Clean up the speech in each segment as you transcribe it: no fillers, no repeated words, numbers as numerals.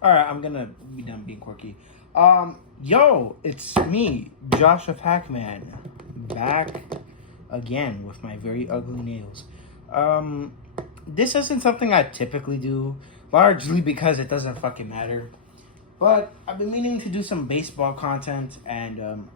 All right, I'm gonna be done being quirky. Yo, it's me, Josh of Hackman, back again with my very ugly nails. Um, this isn't something I typically do, largely because it doesn't fucking matter. But I've been meaning to do some baseball content, and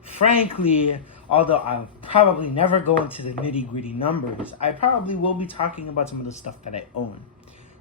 frankly, although I'll probably never go into the nitty gritty numbers, I probably will be talking about some of the stuff that I own.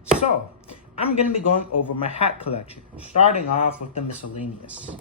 So, I'm going to be going over my hat collection, starting off with the miscellaneous.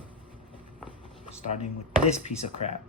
Starting with this piece of crap.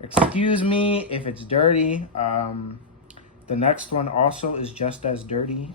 Excuse me if it's dirty. The next one also is just as dirty,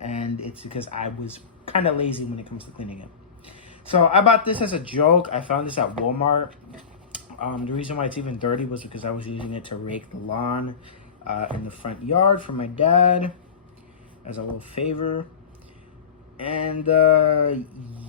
and it's because I was kind of lazy when it comes to cleaning it. So I bought this as a joke. I found this at Walmart. The reason why it's even dirty was because I was using it to rake the lawn in the front yard for my dad as a little favor. And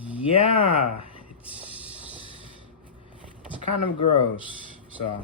yeah, it's kind of gross. So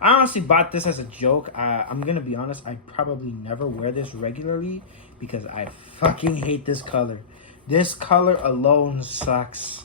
I honestly bought this as a joke. I'm gonna be honest, I probably never wear this regularly because I fucking hate this color. This color alone sucks.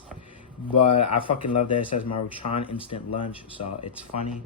But I fucking love that it says Maruchan Instant Lunch, so it's funny.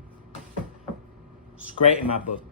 It's great in my book.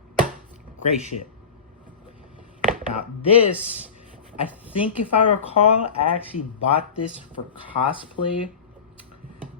Great shit. Now this, I think if I recall, I actually bought this for cosplay.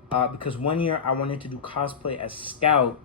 Because one year I wanted to do cosplay as Scout.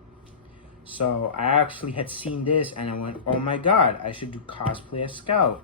So I actually had seen this and I went, oh my god, I should do cosplay as Scout.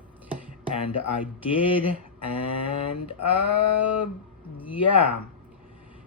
And I did, and yeah.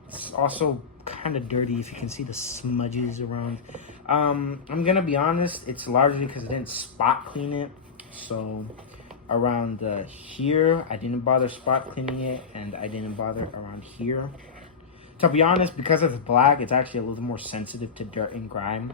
It's also kind of dirty if you can see the smudges around. I'm gonna be honest, it's largely because I didn't spot clean it. So around here, I didn't bother spot cleaning it, and I didn't bother around here. To be honest, because it's black, it's actually a little more sensitive to dirt and grime,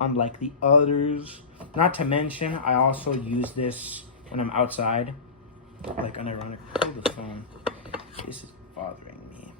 unlike the others. Not to mention, I also use this when I'm outside. Like, unironic. Hold the phone. This is bothering me.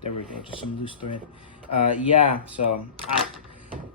There we go. Just some loose thread. Yeah, so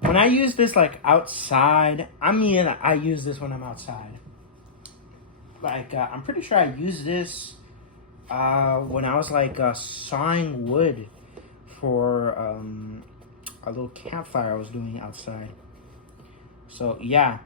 when I use this, like, outside, I use this when I'm outside. Like, I'm pretty sure I used this when I was, like, sawing wood for a little campfire I was doing outside. So, yeah.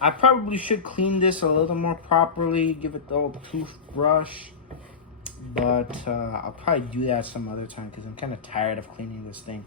I probably should clean this a little more properly, give it the old toothbrush. But I'll probably do that some other time because I'm kind of tired of cleaning this thing.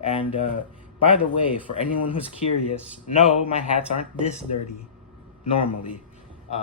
And by the way, for anyone who's curious, no, my hats aren't this dirty normally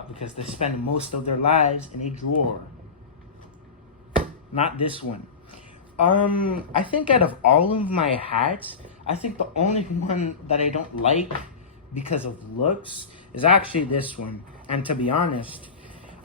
because they spend most of their lives in a drawer. Not this one. I think out of all of my hats, I think the only one that I don't like because of looks is actually this one. And to be honest,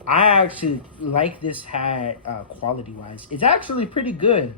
I actually like this hat quality-wise. It's actually pretty good,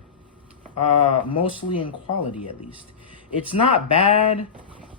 mostly in quality at least. It's not bad.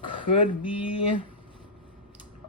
Could be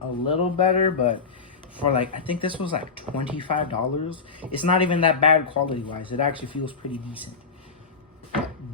a little better, but for like, I think this was like $25. It's not even that bad quality-wise. It actually feels pretty decent.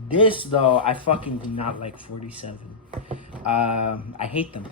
This, though, I fucking do not like 47. I hate them.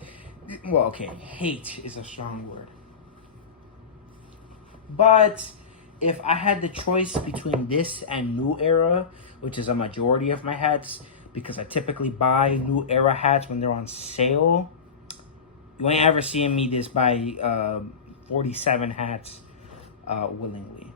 Well, okay, hate is a strong word. But if I had the choice between this and New Era, which is a majority of my hats, because I typically buy New Era hats when they're on sale, you ain't ever seeing me just buy 47 hats willingly.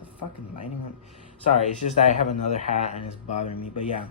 Is the fucking lighting on? Sorry, it's just that I have another hat and it's bothering me. But yeah,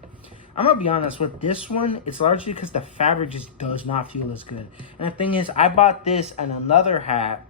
I'm gonna be honest with this one. It's largely because the fabric just does not feel as good. And the thing is, I bought this and another hat,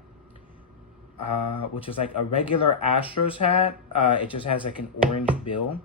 which is like a regular Astros hat. It just has like an orange bill,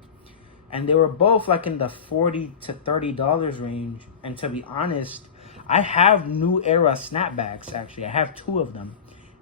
and they were both like in the $40 to $30 range. And to be honest, I have New Era snapbacks. Actually, I have 2 of them,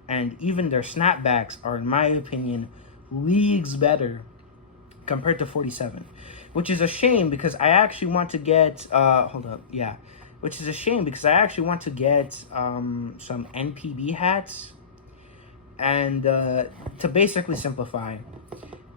and even their snapbacks are, in my opinion, leagues better compared to 47, which is a shame because I actually want to get which is a shame because I actually want to get some NPB hats. And to basically simplify,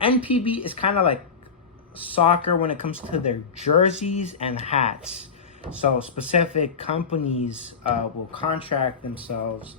NPB is kind of like soccer when it comes to their jerseys and hats. So specific companies will contract themselves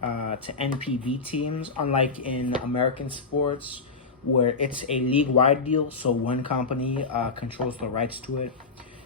to NPB teams, unlike in American sports where it's a league-wide deal, so one company controls the rights to it.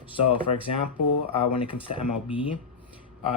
So, for example, when it comes to MLB,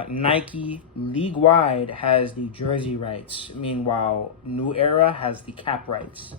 Nike league-wide has the jersey rights, meanwhile New Era has the cap rights.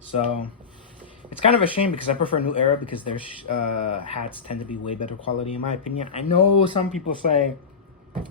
So it's kind of a shame because I prefer New Era because their hats tend to be way better quality in my opinion. I know some people say,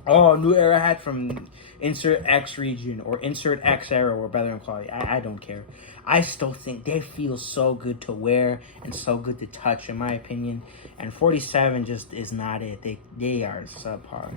oh, New Era hat from insert X region or insert X era were better in quality. I don't care. I still think they feel so good to wear and so good to touch in my opinion. And 47 just is not it. They are subpar.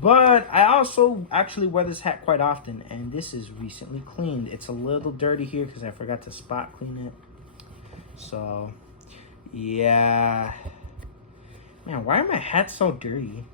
But I also actually wear this hat quite often, and this is recently cleaned. It's a little dirty here because I forgot to spot clean it. So, yeah. Man, why are my hats so dirty?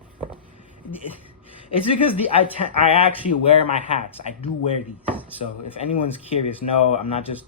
It's because I actually wear my hats. I do wear these. So if anyone's curious, no, I'm not just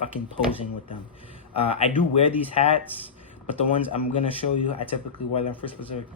fucking posing with them. I do wear these hats, but the ones I'm gonna show you, I typically wear them for specific.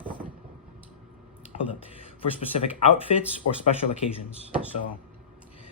Hold up, for specific outfits or special occasions. So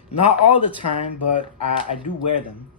not all the time, but I do wear them.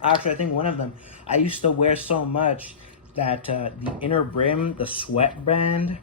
Actually, I think one of them I used to wear so much that the inner brim, the sweat band,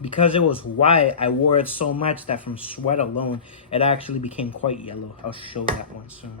because it was white, I wore it so much that from sweat alone, it actually became quite yellow. I'll show that one soon.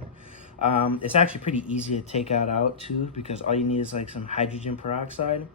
It's actually pretty easy to take out too, because all you need is like some hydrogen peroxide,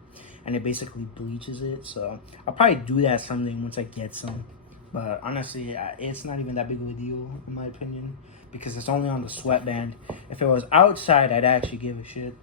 and it basically bleaches it. So I'll probably do that someday once I get some. But honestly, it's not even that big of a deal in my opinion, because it's only on the sweatband. If it was outside, I'd actually give a shit.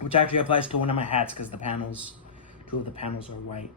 Which actually applies to one of my hats because two of the panels are white.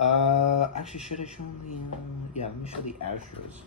Actually, should I show the, yeah, let me show the Astros.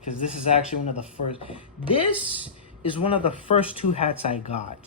Because this is actually one of the first, this is one of the first two hats I got.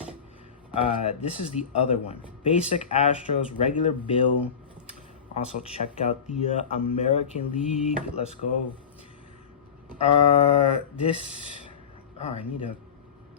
This is the other one. Basic Astros, regular bill. Also, check out the American League. Let's go. I need to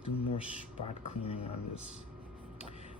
do more spot cleaning on this.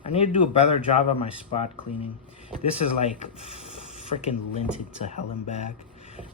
I need to do a better job on my spot cleaning. This is like freaking linted to hell and back.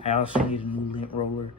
I also need a new lint roller.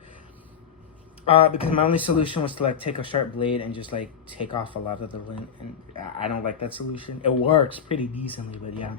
Because my only solution was to like take a sharp blade and just like take off a lot of the lint. And I don't like that solution. It works pretty decently, but yeah.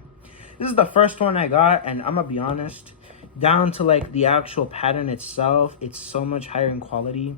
This is the first one I got, and I'm gonna be honest, down to like the actual pattern itself, it's so much higher in quality.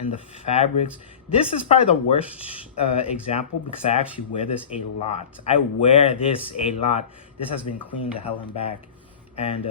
And the fabrics, this is probably the worst example because I actually wear this a lot. I wear this a lot. This has been cleaned to hell and back. And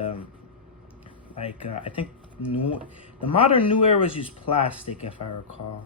I think the modern New Era was used plastic, if I recall.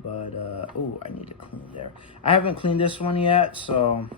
But oh, I need to clean there. I haven't cleaned this one yet, so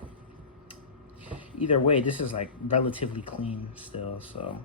either way, this is like relatively clean still. So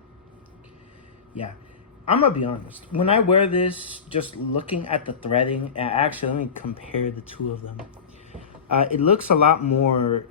yeah. I'm gonna be honest. When I wear this, just looking at the threading, actually, let me compare the two of them. It looks a lot more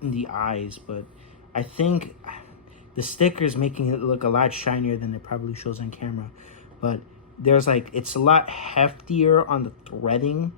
in the eyes, but I think the sticker is making it look a lot shinier than it probably shows on camera. But there's like, it's a lot heftier on the threading,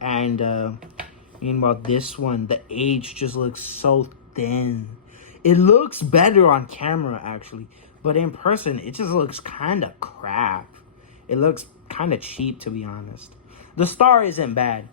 and meanwhile, this one, the edge just looks so thin. It looks better on camera, actually. But in person, it just looks kind of crap. It looks kind of cheap, to be honest. The star isn't bad.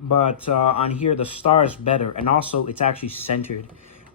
But on here, the star is better. And also, it's actually centered.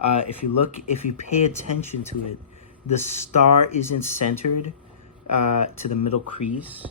If you pay attention to it, the star isn't centered to the middle crease,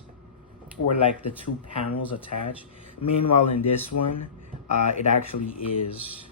or like the two panels attached. Meanwhile, in this one, it actually is,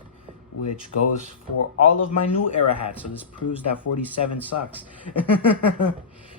which goes for all of my New Era hats. So this proves that 47 sucks.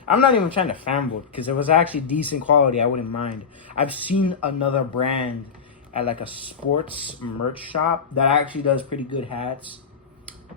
I'm not even trying to fanboy, because it was actually decent quality. I wouldn't mind. I've seen another brand at like a sports merch shop that actually does pretty good hats.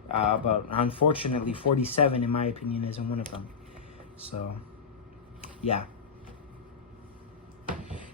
But unfortunately, 47, in my opinion, isn't one of them. So, yeah.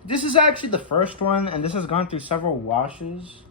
This is actually the first one, and this has gone through several washes.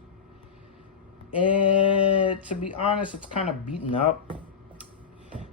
And to be honest, it's kind of beaten up.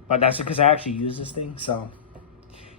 But that's because I actually use this thing. So,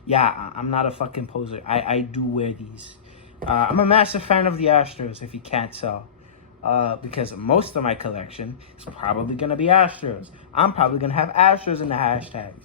yeah, I'm not a fucking poser. I do wear these. I'm a massive fan of the Astros, if you can't tell. Because most of my collection is probably going to be Astros. I'm probably going to have Astros in the hashtags.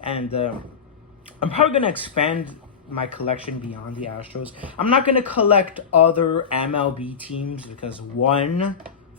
And I'm probably going to expand my collection beyond the Astros. I'm not going to collect other MLB teams because, one,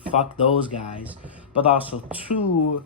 fuck those guys. But also, two,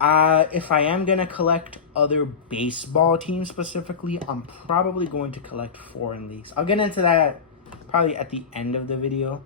if I am going to collect other baseball teams specifically, I'm probably going to collect foreign leagues. I'll get into that probably at the end of the video.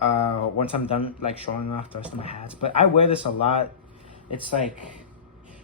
Once I'm done like showing off the rest of my hats. But I wear this a lot. It's like,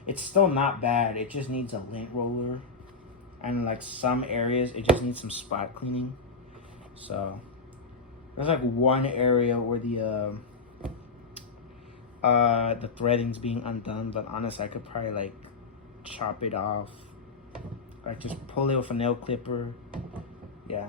it's still not bad. It just needs a lint roller. And like some areas, it just needs some spot cleaning. So, there's like one area where the threading's being undone. But honestly, I could probably like chop it off. Like just pull it with a nail clipper. Yeah.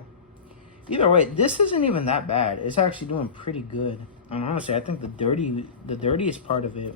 Either way, this isn't even that bad. It's actually doing pretty good. And honestly, I think the dirtiest part of it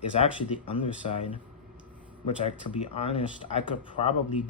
is actually the underside, which to be honest, I could probably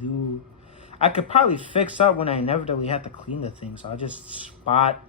fix up when I inevitably have to clean the thing. So I'll just spot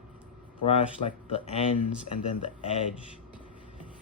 brush like the ends and then the edge,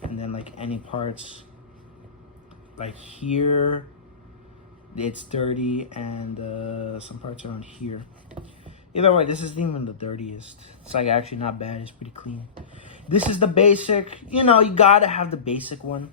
and then like any parts like here, it's dirty, and some parts around here. Either way, this isn't even the dirtiest. It's like actually not bad. It's pretty clean. This is the basic. You know, you gotta have the basic one.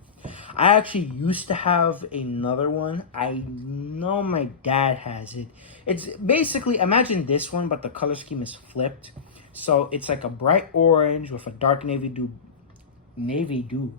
I actually used to have another one. I know my dad has it. It's basically, imagine this one, but the color scheme is flipped. So it's like a bright orange with a dark navy blue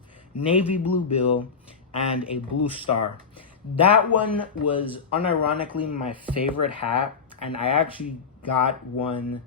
bill and a blue star. That one was unironically my favorite hat, and I actually got one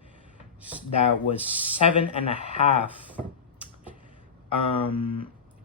that was 7.5.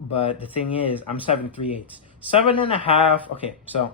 But the thing is, I'm 7.375. 7.5. Okay, so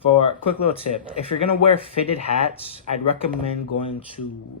for a quick little tip, if you're gonna wear fitted hats, I'd recommend going to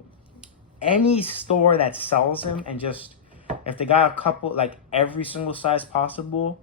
any store that sells them, and just, if they got a couple, like every single size possible,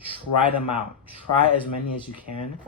try them out. Try as many as you can,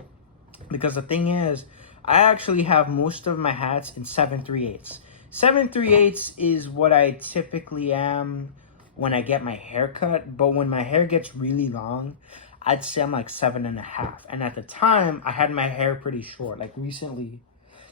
because the thing is, I actually have most of my hats in 7.375. 7.375 is what I typically am when I get my hair cut, but when my hair gets really long, I'd say I'm like 7.5. And at the time, I had my hair pretty short. Like recently,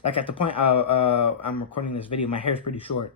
like at the point I'm recording this video, my hair's pretty short.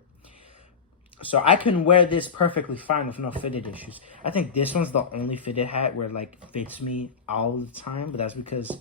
So I can wear this perfectly fine with no fitted issues. I think this one's the only fitted hat where it like fits me all the time, but that's because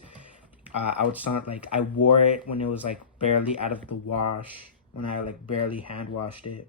I would sound like I wore it when it was like barely out of the wash, when I like barely hand washed it.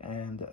And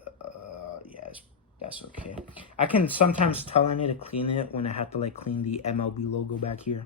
yes, that's okay. I can sometimes tell I need to clean it when I have to like clean the MLB logo back here,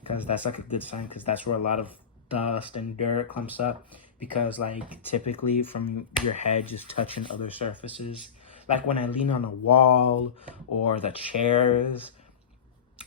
because that's like a good sign, because that's where a lot of dust and dirt clumps up, because like typically from your head just touching other surfaces, like when I lean on a wall or the chairs,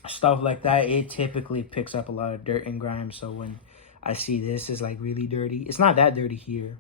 stuff like that, it typically picks up a lot of dirt and grime. So when I see this is like really dirty, it's not that dirty here.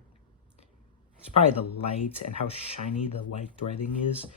It's probably the light and how shiny the white threading is,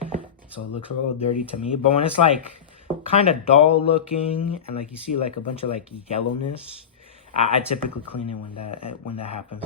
so it looks a little dirty to me. But when it's like kind of dull looking and like you see like a bunch of like yellowness, I typically clean it when that happens.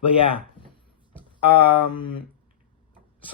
But yeah, so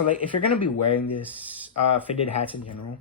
like if you're gonna be wearing this fitted hats in general,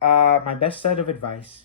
my best set of advice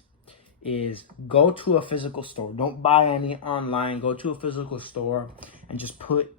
is go to a physical store. Don't buy any online. Go to a physical store and just put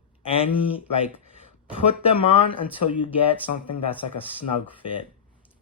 them on until you get something that's like a snug fit.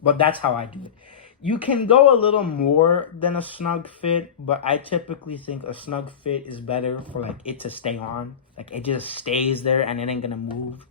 But that's how I do it. You can go a little more than a snug fit, but I typically think a snug fit is better for like it to stay on. Like it just stays there and it ain't gonna move.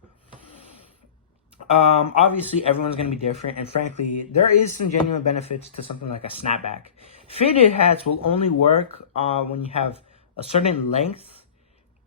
Obviously everyone's gonna be different, and frankly, there is some genuine benefits to something like a snapback. Fitted hats will only work when you have a certain length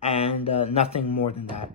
and nothing more than that.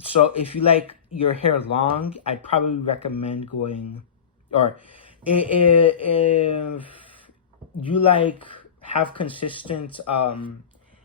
So if you like your hair long, I'd probably recommend going, or if you like have consistent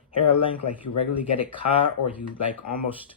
hair length, like you regularly get it cut, or you like almost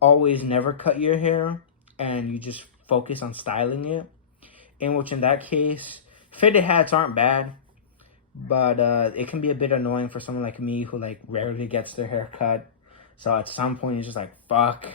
always never cut your hair and you just focus on styling it, in that case, fitted hats aren't bad. but it can be a bit annoying for someone like me who like rarely gets their hair cut. So at some point it's just like, fuck,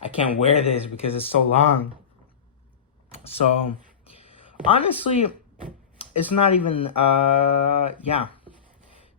I can't wear this because it's so long. So honestly, it's not even yeah.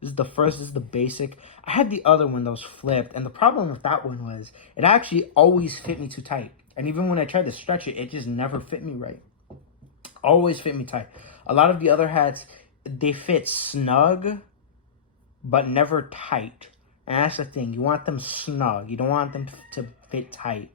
This is the first, this is the basic. I had the other one that was flipped, and the problem with that one was it actually always fit me too tight. And even when I tried to stretch it, it just never fit me right. Always fit me tight. A lot of the other hats, they fit snug, but never tight. And that's the thing. You want them snug. You don't want them to fit tight.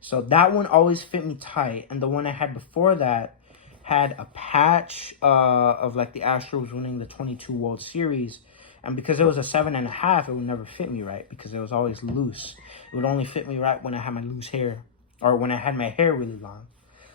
So that one always fit me tight. And the one I had before that had a patch of like the Astros winning the 22 World Series. And because it was a 7.5, it would never fit me right because it was always loose. It would only fit me right when I had my loose hair or when I had my hair really long,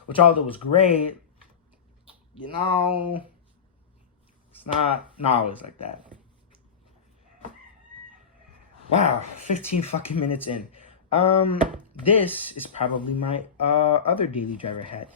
which although was great, you know, it's not always like that. Wow, 15 fucking minutes in. This is probably my other daily driver hat.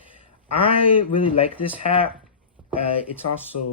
I really like this hat. It's also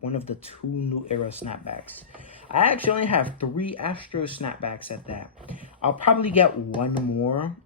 one of the 2 New Era snapbacks. I actually only have 3 Astro snapbacks at that. I'll probably get one more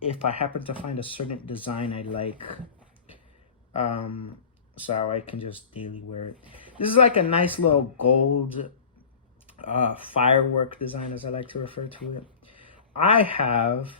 if I happen to find a certain design I like. So I can just daily wear it. This is like a nice little gold firework design, as I like to refer to it. I have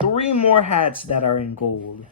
3 more hats that are in gold.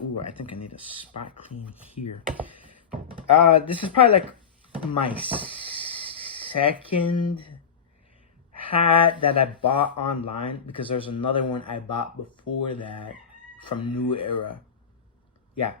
Ooh, I think I need a spot clean here. This is probably like my second hat that I bought online because there's another one I bought before that from New Era. Yeah.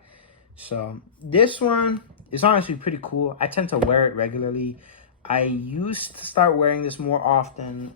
So this one is honestly pretty cool. I tend to wear it regularly. I used to start wearing this more often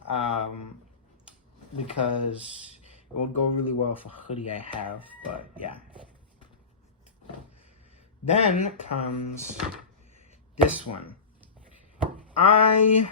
because it would go really well with a hoodie I have, but yeah. Then comes this one. I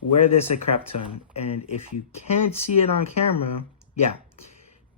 wear this a crap ton, and if you can't see it on camera, yeah.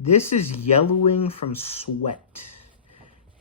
This is yellowing from sweat.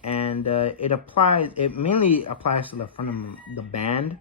And it mainly applies to the front of the band.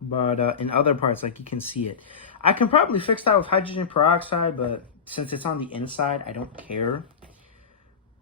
But in other parts, like you can see it. I can probably fix that with hydrogen peroxide, but since it's on the inside, I don't care.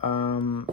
I'll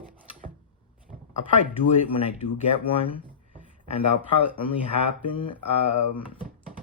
probably do it when I do get one. And that'll probably only happen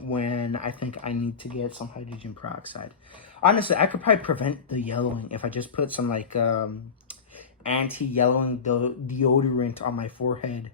when I think I need to get some hydrogen peroxide. Honestly, I could probably prevent the yellowing if I just put some like anti-yellowing deodorant on my forehead.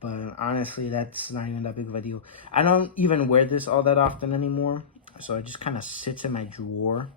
But honestly, that's not even that big of a deal. I don't even wear this all that often anymore. So it just kind of sits in my drawer.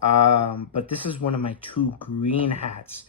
But this is one of my 2 green hats.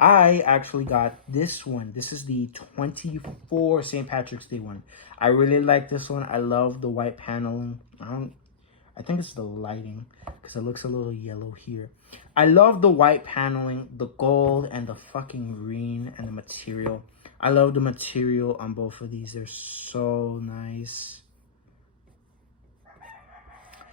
I actually got this one. This is the 24 St. Patrick's Day one. I really like this one. I love the white paneling. I think it's the lighting because it looks a little yellow here. I love the white paneling, the gold, and the fucking green, and the material. I love the material on both of these. They're so nice.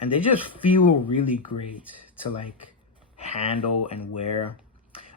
And they just feel really great to like handle and wear.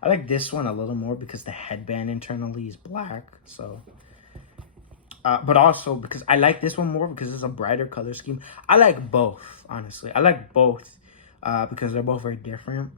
I like this one a little more because the headband internally is black. So, but also because I like this one more because it's a brighter color scheme. I like both, honestly. I like both because they're both very different.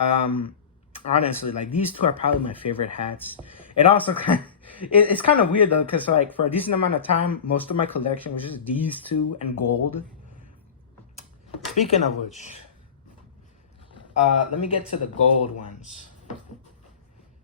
Honestly, like these 2 are probably my favorite hats. It also it's kind of weird though because like for a decent amount of time, most of my collection was just these 2 and gold. Speaking of which, let me get to the gold ones.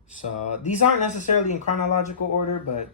So these aren't necessarily in chronological order, but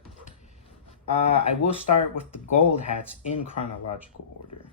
I will start with the gold hats in chronological order.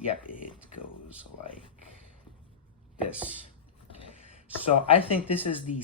Yep, it goes like this. So I think this is the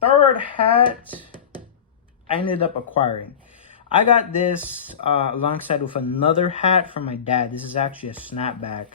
3rd hat I ended up acquiring. I got this alongside with another hat from my dad. This is actually a snapback.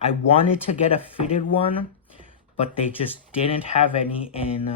I wanted to get a fitted one, but they just didn't have any in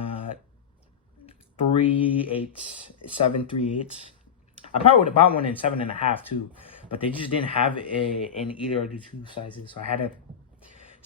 3/8, 7/3/8. I probably would have bought one in 7.5 too, but they just didn't have it in either of the 2 sizes. So I had to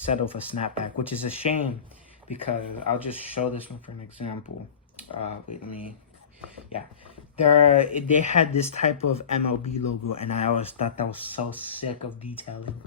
settle for snapback, which is a shame because I'll just show this one for an example. Wait, let me. Yeah, they had this type of MLB logo, and I always thought that was so sick of detailing.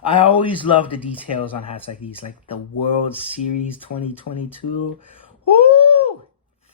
I always love the details on hats like these, like the World Series 2022. Woo!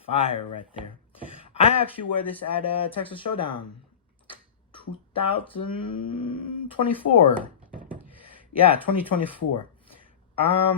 Fire right there. I actually wear this at Texas Showdown 2024. Yeah, 2024. I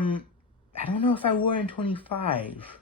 don't know if I wore it in 25.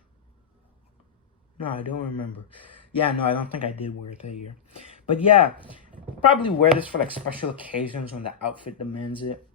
No, I don't remember. Yeah, no, I don't think I did wear it that year. But yeah, probably wear this for like special occasions when the outfit demands it.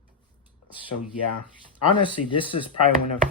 So yeah, honestly, this is probably one of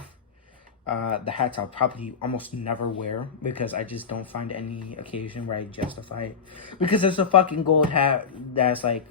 the hats I'll probably almost never wear because I just don't find any occasion where I justify it. Because it's a fucking gold hat that's like,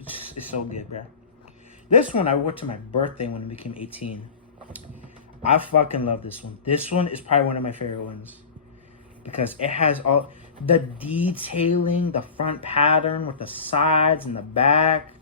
it's so good, bro. This one I wore to my birthday when I became 18. I fucking love this one. This one is probably one of my favorite ones because it has all the detailing, the front pattern with the sides and the back,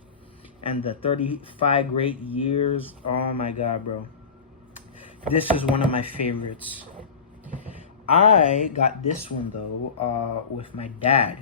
and the 35 great years. Oh my god, bro. This is one of my favorites. I got this one though with my dad.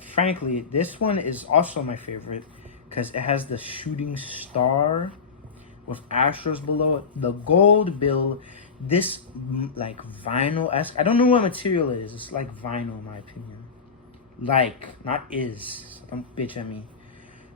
Frankly, this one is also my favorite because it has the shooting star with Astros below it. The gold bill, this like vinyl-esque. I don't know what material it is. It's like vinyl in my opinion. Like, not is. Don't bitch at me.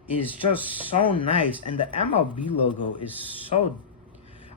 Is just so nice. And the MLB logo is so...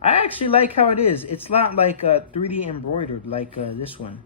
I actually like how it is. It's not like 3D embroidered like this one.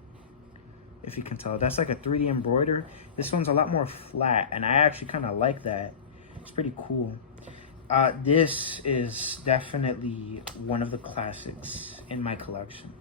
If you can tell. That's like a 3D embroider. This one's a lot more flat. And I actually kind of like that. It's pretty cool. This is definitely one of the classics in my collection.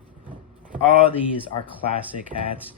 All these are classic hats.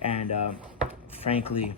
And frankly,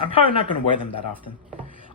I'm probably not going to wear them that often.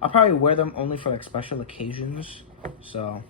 I'll probably wear them only for like special occasions. So,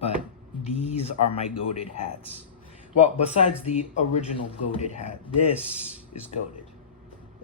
but these are my goated hats. Well, besides the original goated hat, this is goated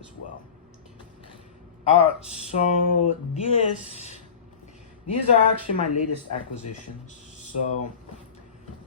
as well. So these are actually my latest acquisitions. So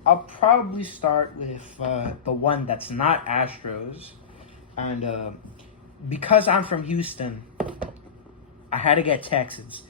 I'll probably start with the one that's not Astros. And because I'm from Houston, I had to get Texans.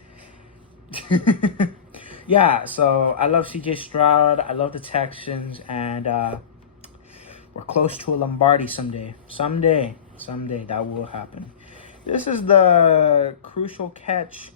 Yeah, so I love CJ Stroud. I love the Texans. And we're close to a Lombardi someday. Someday that will happen. This is the Crucial Catch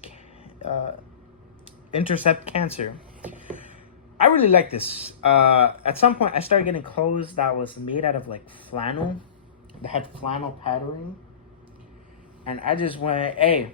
Intercept Cancer. I really like this. At some point, I started getting clothes that was made out of like flannel. That had flannel patterning. And I just went, hey,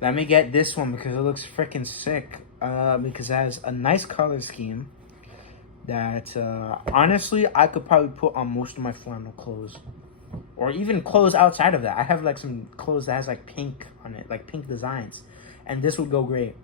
let me get this one because it looks freaking sick. Because it has a nice color scheme that honestly I could probably put on most of my flannel clothes, or even clothes outside of that. I have like some clothes that has like pink on it, like pink designs, and this would go great.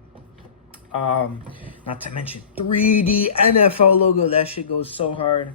Not to mention 3D NFL logo. That shit goes so hard.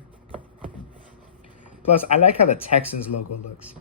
Plus, I like how the Texans logo looks.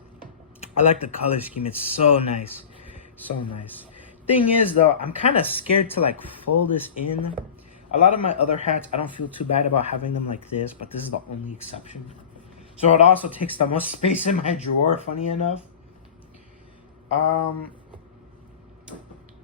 I like the color scheme. It's so nice. So nice. Thing is, though, I'm kind of scared to, like, fold this in. A lot of my other hats, I don't feel too bad about having them like this, but this is the only exception. So it also takes the most space in my drawer, funny enough.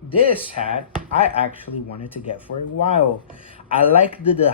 This hat, I actually wanted to get for a while. I like the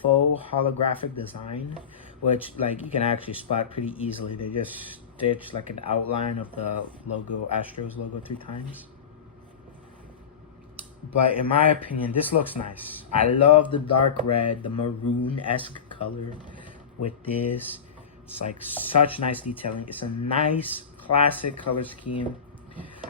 faux holographic design, which, like, you can actually spot pretty easily. They just stitch, like, an outline of the logo, Astros logo 3 times. But in my opinion, this looks nice. I love the dark red, the maroon-esque color with this. It's like such nice detailing. It's a nice classic color scheme.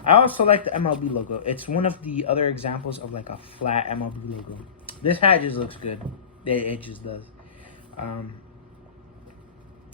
I also like the MLB logo. It's one of the other examples of like a flat MLB logo. This hat just looks good. It just does.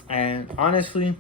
And honestly,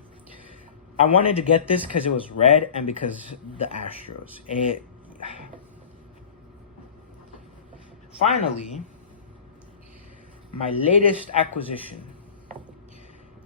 I wanted to get this because it was red and because the Astros. Finally, my latest acquisition,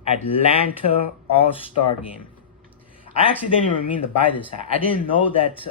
Atlanta All-Star Game. I actually didn't even mean to buy this hat. I didn't know that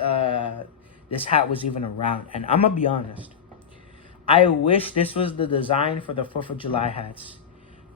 this hat was even around. And I'm gonna be honest, I wish this was the design for the 4th of July hats,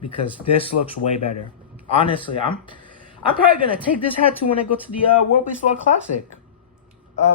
because this looks way better. Honestly, I'm probably gonna take this hat to when I go to the World Baseball Classic,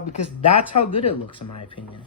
because that's how good it looks in my opinion.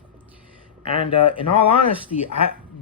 And in all honesty,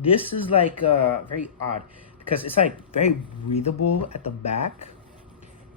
this is like very odd, because it's like very breathable at the back,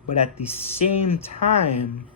but at the same time,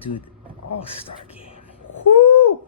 dude, All-Star Game. Whoo!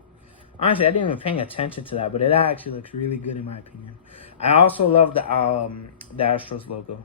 Honestly, I didn't even pay attention to that, but it actually looks really good in my opinion. I also love the Astros logo.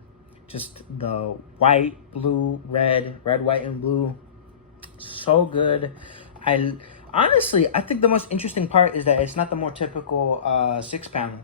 Just the white, blue, red, white, and blue. So good. Honestly, I think the most interesting part is that it's not the more typical 6-panel.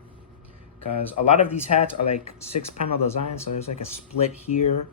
Because a lot of these hats are like 6-panel designs. So there's like a split here.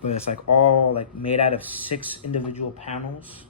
But it's like all like made out of 6 individual panels.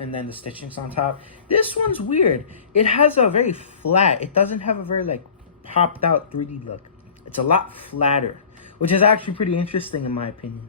And then the stitching's on top. This one's weird. It has a very flat. It doesn't have a very like popped out 3D look. It's a lot flatter, which is actually pretty interesting in my opinion.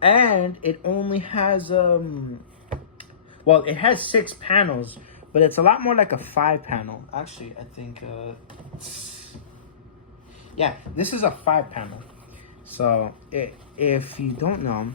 And it only has well, it has 6 panels, but it's a lot more like a 5-panel. Actually, I think yeah, this is a 5-panel. So if you don't know,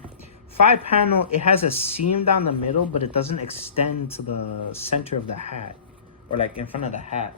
5-panel, it has a seam down the middle, but it doesn't extend to the center of the hat, or like in front of the hat.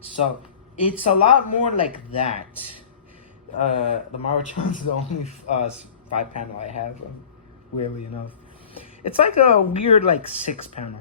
So it's a lot more like that. The Maruchan's the only 5-panel I have, weirdly enough. It's like a weird like 6-panel,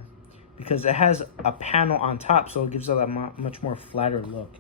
because it has a panel on top, so it gives it a much more flatter look.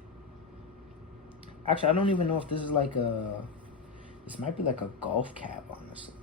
Actually, I don't even know if this is like this might be like a golf cap, honestly.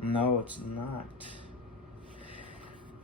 No, it's not.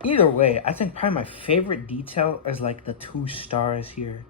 Either way, I think probably my favorite detail is like the 2 stars here.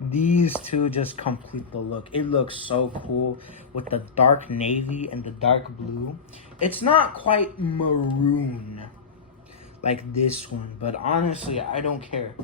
These two just complete the look. It looks so cool with the dark navy and the dark blue. It's not quite maroon like this one, but honestly, I don't care.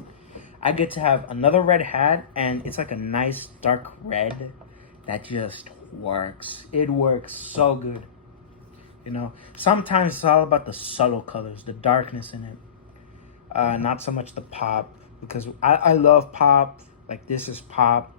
I get to have another red hat, and it's like a nice dark red that just works. It works so good. You know, sometimes it's all about the subtle colors, the darkness in it. Not so much the pop, because I love pop. Like, this is pop.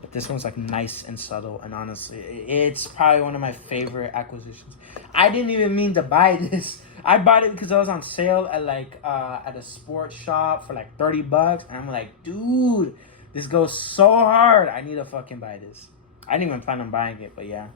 But this one's like nice and subtle. And honestly, it's probably one of my favorite acquisitions. I didn't even mean to buy this. I bought it because I was on sale at like at a sports shop for like $30. And I'm like, dude, this goes so hard. I need to fucking buy this. I didn't even plan on buying it, but yeah.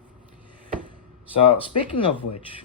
So, speaking of which,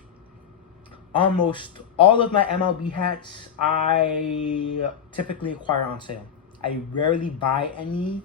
almost all of my MLB hats I typically acquire on sale. I rarely buy any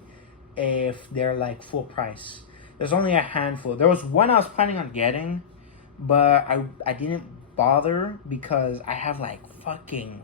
if they're like full price. There's only a handful. There was one I was planning on getting, but I didn't bother because I have like fucking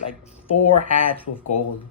like 4 hats with gold.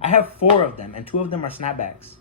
I have 4 of them, and 2 of them are snapbacks.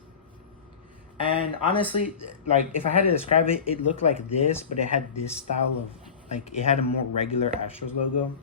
And honestly, like, if I had to describe it, it looked like this, but it had this style of, like, it had a more regular Astros logo.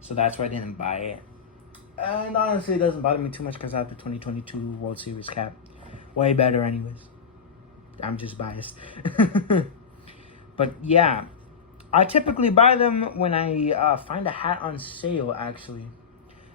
So that's why I didn't buy it. And honestly, it doesn't bother me too much because I have the 2022 World Series cap. Way better anyways. I'm just biased. But yeah, I typically buy them when I find a hat on sale, actually.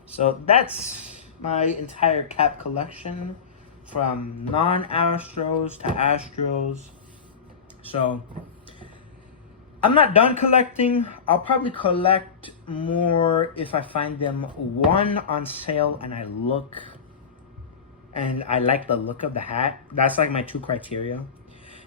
So that's my entire cap collection, from non-Astros to Astros. So I'm not done collecting. I'll probably collect more if I find them, one, on sale and I like the look of the hat. That's like my 2 criteria.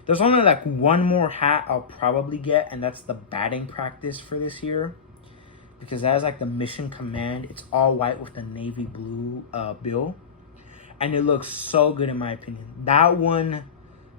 There's only like one more hat I'll probably get, and that's the batting practice for this year, because that is like the Mission Command. It's all white with the navy blue bill, and it looks so good in my opinion. That one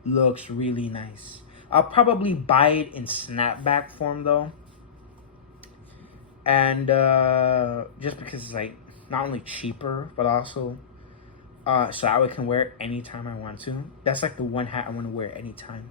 looks really nice. I'll probably buy it in snapback form though, and just because it's like not only cheaper but also so I can wear it anytime I want to. That's like the one hat I want to wear anytime.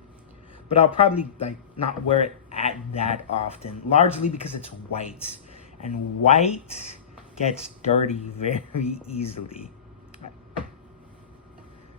But I'll probably like not wear it at that often, largely because it's white, and white gets dirty very easily.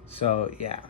So yeah,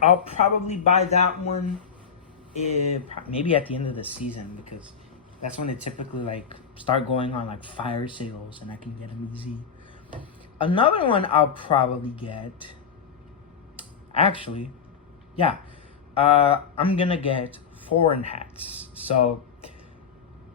I'll probably buy that one maybe at the end of the season, because that's when it typically like start going on like fire sales, and I can get them easy. Another one I'll probably get, actually, yeah, I'm gonna get foreign hats. So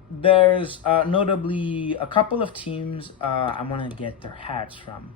there's notably a couple of teams I want to get their hats from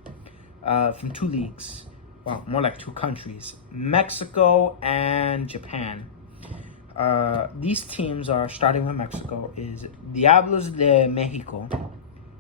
two leagues. Well, more like two countries, Mexico and Japan. These teams are, starting with Mexico, is Diablos de Mexico,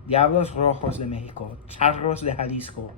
Diablos Rojos de Mexico, Charros de Jalisco,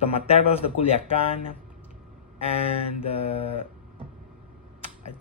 Tomateros de Culiacan, and I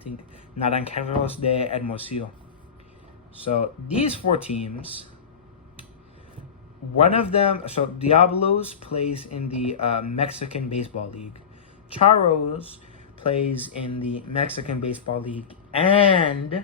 think Naranjeros de Hermosillo. So these four teams, one of them, so Diablos plays in the Mexican Baseball League. Charros plays in the Mexican Baseball League and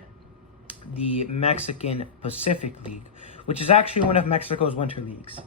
the Mexican Pacific League, which is actually one of Mexico's winter leagues.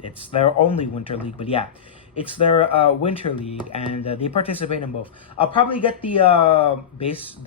It's their only winter league, but yeah, it's their winter league, and they participate in both. I'll probably get the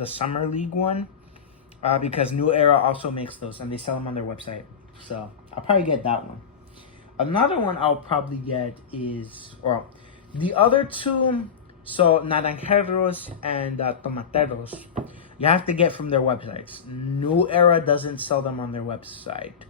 summer league one because New Era also makes those, and they sell them on their website. So I'll probably get that one. Another one I'll probably get is, or the other two, so Naranjeros and Tomateros, you have to get from their websites. New Era doesn't sell them on their website,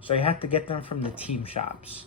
so you have to get them from the team shops,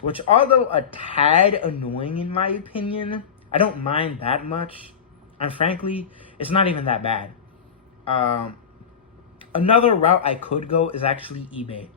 which, although a tad annoying in my opinion, I don't mind that much, and frankly, it's not even that bad. Another route I could go is actually eBay,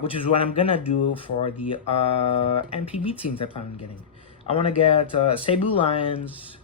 which is what I'm gonna do for the NPB teams I plan on getting. I want to get Cebu Lions,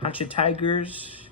Hanshin Tigers,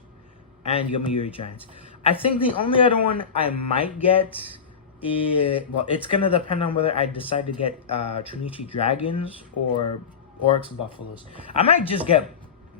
and Yomiuri Giants. I think the only other one I might get is, well, it's gonna depend on whether I decide to get Trinichi Dragons or Oryx Buffaloes. I might just get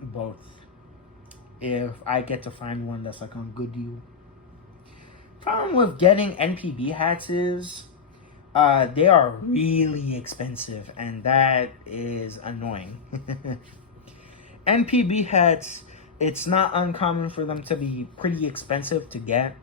both if I get to find one that's like on good deal. Problem with getting NPB hats is they are really expensive, and that is annoying. NPB hats, it's not uncommon for them to be pretty expensive to get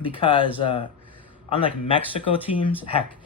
because unlike Mexico teams, heck,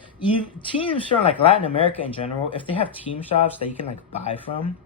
teams from like Latin America in general, if they have team shops that you can like buy from,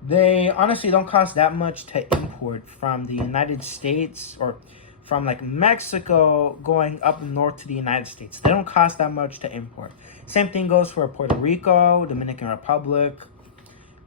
they honestly don't cost that much to import from the United States, or from like Mexico going up north to the United States. They don't cost that much to import. Same thing goes for Puerto Rico, Dominican Republic,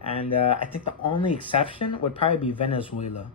and I think the only exception would probably be Venezuela.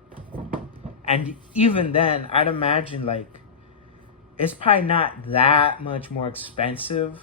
And even then, I'd imagine like it's probably not that much more expensive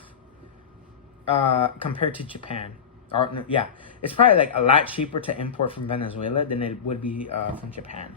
compared to Japan. Or no, yeah, it's probably like a lot cheaper to import from Venezuela than it would be from Japan.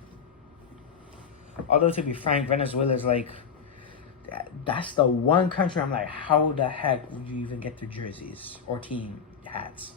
Although, to be frank, Venezuela is like, that's the one country I'm like, how the heck would you even get their jerseys or team hats?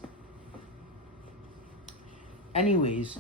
Anyways,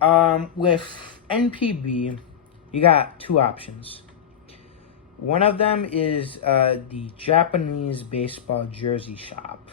with NPB, you got two options. One of them is the Japanese baseball jersey shop.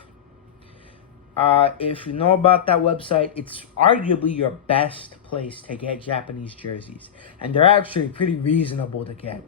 If you know about that website, it's arguably your best place to get Japanese jerseys. And they're actually pretty reasonable to get.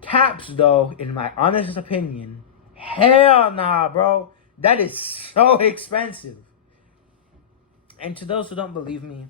Caps, though, in my honest opinion, hell nah, bro. That is so expensive. And to those who don't believe me,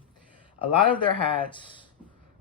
a lot of their hats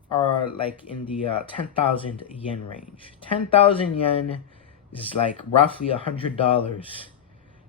are like in the 10,000 yen range. 10,000 yen is like roughly $100.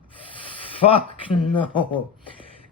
Fuck no.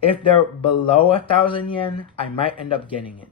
If they're below 1,000 yen, I might end up getting it,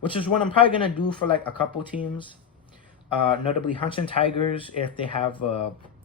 which is what I'm probably gonna do for like a couple teams, notably Hanshin Tigers if they have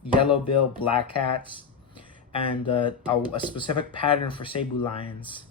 yellow bill black hats, and a specific pattern for Cebu Lions,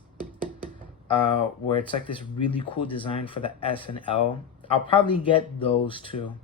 where it's like this really cool design for the S and L. I'll probably get those too,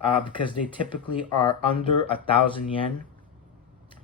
because they typically are under 1,000 yen.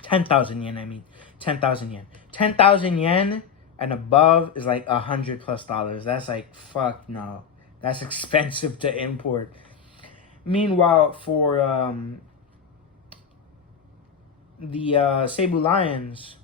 10,000 yen, I mean. 10,000 yen. 10,000 yen and above is like $100+. That's like, fuck no. That's expensive to import. Meanwhile, for the Cebu Lions,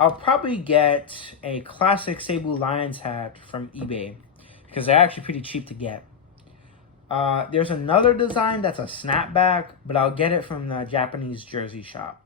I'll probably get a classic Cebu Lions hat from eBay because they're actually pretty cheap to get. There's another design that's a snapback, but I'll get it from the Japanese jersey shop.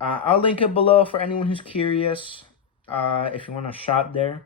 I'll link it below for anyone who's curious. If you want to shop there,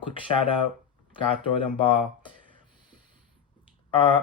quick shout out. Gotta throw them ball.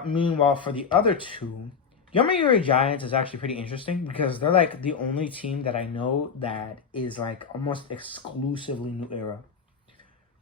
Meanwhile, for the other two, Yomiuri Giants is actually pretty interesting because they're like the only team that I know that is like almost exclusively New Era.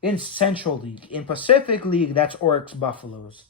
In Central League. In Pacific League, that's Oryx Buffaloes.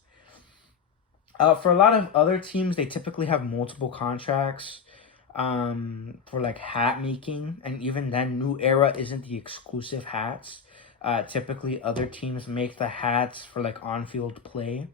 For a lot of other teams, they typically have multiple contracts for like hat making. And even then, New Era isn't the exclusive hats. Typically, other teams make the hats for like on-field play.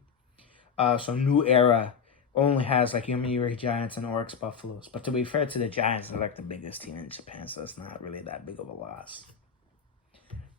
So New Era only has like Yomiuri Giants and Oryx Buffaloes. But to be fair to the Giants, they're like the biggest team in Japan, so it's not really that big of a loss.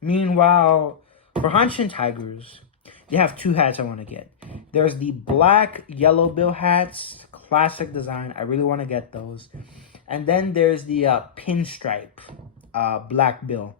Meanwhile, for Hanshin Tigers, they have two hats I want to get. There's the black yellow bill hats, classic design. I really want to get those. And then there's the pinstripe black bill.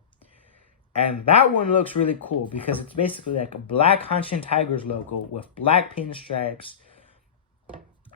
And that one looks really cool because it's basically like a black Hanshin Tigers logo with black pinstripes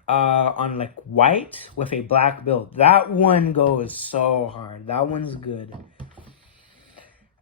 on like white with a black bill. That one goes so hard. That one's good.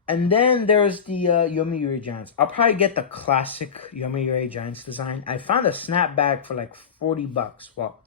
And then there's the Yomiuri Giants. I'll probably get the classic Yomiuri Giants design. I found a snapback for like $40. Well,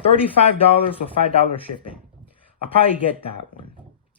$35 with $5 shipping. I'll probably get that one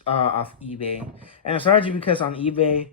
off eBay. And it's largely because on eBay,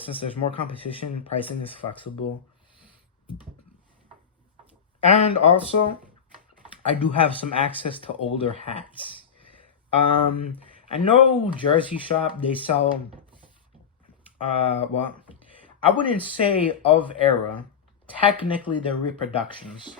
since there's more competition, pricing is flexible. And also, I do have some access to older hats. I know Jersey Shop, they sell, well, I wouldn't say of era. Technically, they're reproductions.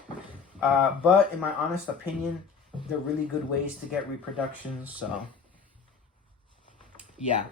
But in my honest opinion, they're really good ways to get reproductions, so, yeah.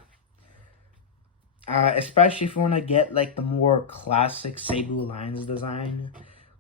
Especially if you want to get, like, the more classic Seibu Lions design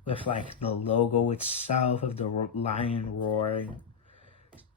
with, like, the logo itself of the lion roaring.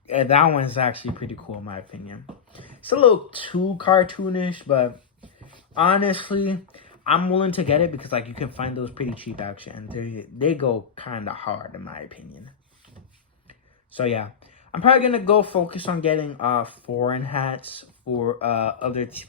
That one's actually pretty cool in my opinion. It's a little too cartoonish, but honestly, I'm willing to get it because like you can find those pretty cheap actually, and they go kind of hard in my opinion. So yeah, I'm probably gonna go focus on getting foreign hats for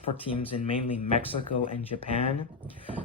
for teams in mainly Mexico and Japan,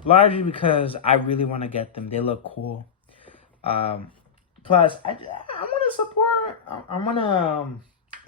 largely because I really want to get them. They look cool. Plus, I want to support. I want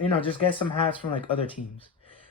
to, just get some hats from like other teams.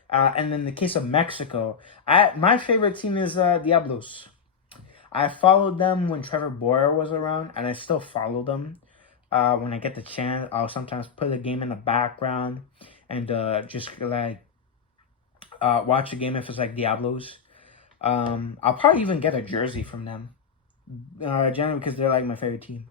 And in the case of Mexico, my favorite team is Diablos. I followed them when Trevor Boyer was around, and I still follow them. When I get the chance, I'll sometimes put the game in the background and just like watch a game if it's like Diablos. I'll probably even get a jersey from them, generally because they're like my favorite team.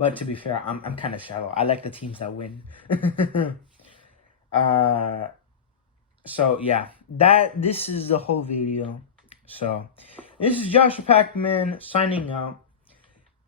But to be fair, I'm kind of shallow. I like the teams that win. So yeah, this is the whole video. So this is Joshua Pacman signing out.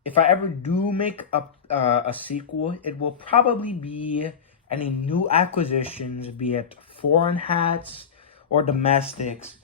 If I ever do make a sequel, it will probably be any new acquisitions, be it foreign hats or domestics.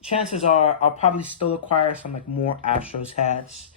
Chances are I'll probably still acquire some like more Astros hats.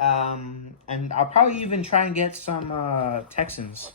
And I'll probably even try and get some Texans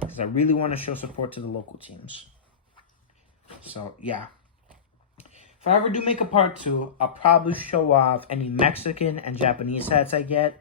because I really want to show support to the local teams. So yeah, if I ever do make a part 2, I'll probably show off any Mexican and Japanese hats I get,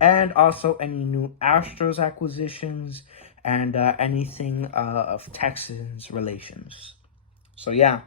and also any new Astros acquisitions and anything of Texans relations. So yeah,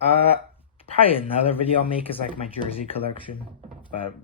probably another video I'll make is like my jersey collection, but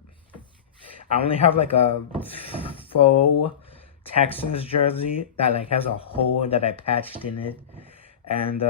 I only have like a faux Texans jersey that like has a hole that I patched in it. And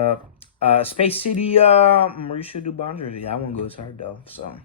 Space City Mauricio Dubon jersey. That one goes hard though. So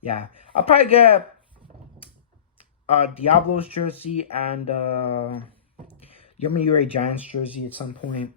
yeah. I'll probably get Diablo's jersey and Yomiuri Giants jersey at some point.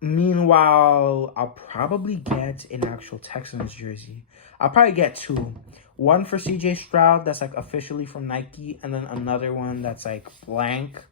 Meanwhile, I'll probably get an actual Texans jersey. I'll probably get 2. One for CJ Stroud that's like officially from Nike, and then another one that's like blank.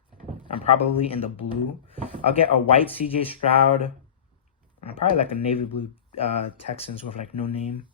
I'm probably in the blue. I'll get a white CJ Stroud. And probably like a navy blue Texans with like no name.